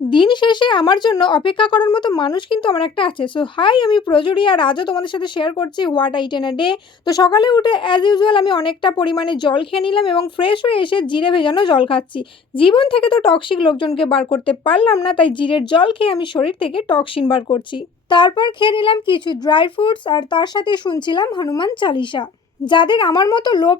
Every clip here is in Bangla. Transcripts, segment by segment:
দিন শেষে আমার জন্য অপেক্ষা করার মতো মানুষ কিন্তু আমার একটা আছে। সো হাই, আমি প্রজুরি আর আজও তোমাদের সাথে শেয়ার করছি what I it in a day. তো সকালে উঠে অ্যাজ ইউজুয়াল আমি অনেকটা পরিমাণে জল খেয়ে নিলাম এবং ফ্রেশ হয়ে এসে জিরে ভেজানো জল খাচ্ছি। জীবন থেকে তো টক্সিক লোকজনকে বার করতে পারলাম না, তাই জিরের জল খেয়ে আমি শরীর থেকে টক্সিন বার করছি। তারপর খেয়ে নিলাম কিছু ড্রাই ফ্রুটস আর তার সাথে শুনছিলাম হনুমান চালিসা। যাদের আমার মতো লো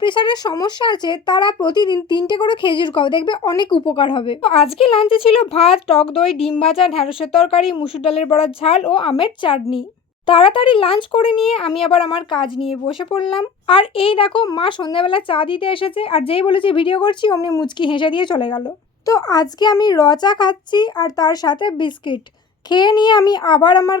প্রেশারের সমস্যা আছে তারা প্রতিদিন 3টে করে খেজুর খাও, দেখবে অনেক উপকার হবে। তো আজকে লাঞ্চে ছিল ভাত, টক দই, ডিম ভাজা, ঢ্যাঁড়সের তরকারি, মুসুর ডালের বড়ার ঝাল ও আমের চাটনি। তাড়াতাড়ি লাঞ্চ করে নিয়ে আমি আবার আমার কাজ নিয়ে বসে পড়লাম। আর এই দেখো, মা সন্ধ্যাবেলা চা দিতে এসেছে, আর যেই বলেছে ভিডিও করছি অমনি মুচকি হেসে দিয়ে চলে গেল। তো আজকে আমি র চা খাচ্ছি আর তার সাথে বিস্কিট খেয়ে নিয়ে আমি আবার আমার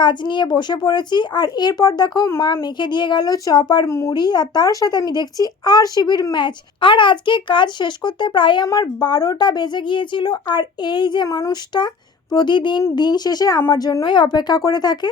কাজ নিয়ে বসে পড়েছি। আর এরপর দেখো, মা মেখে দিয়ে গেল চপ আর মুড়ি, আর তার সাথে আমি দেখছি আরসিবির ম্যাচ। আর আজকে কাজ শেষ করতে প্রায় আমার 12টা বেজে গিয়েছিল। আর এই যে মানুষটা প্রতিদিন দিন শেষে আমার জন্যই অপেক্ষা করে থাকে।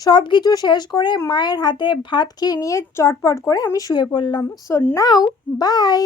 সব কিছু শেষ করে মায়ের হাতে ভাত খেয়ে নিয়ে চটপট করে আমি শুয়ে পড়লাম। So now by.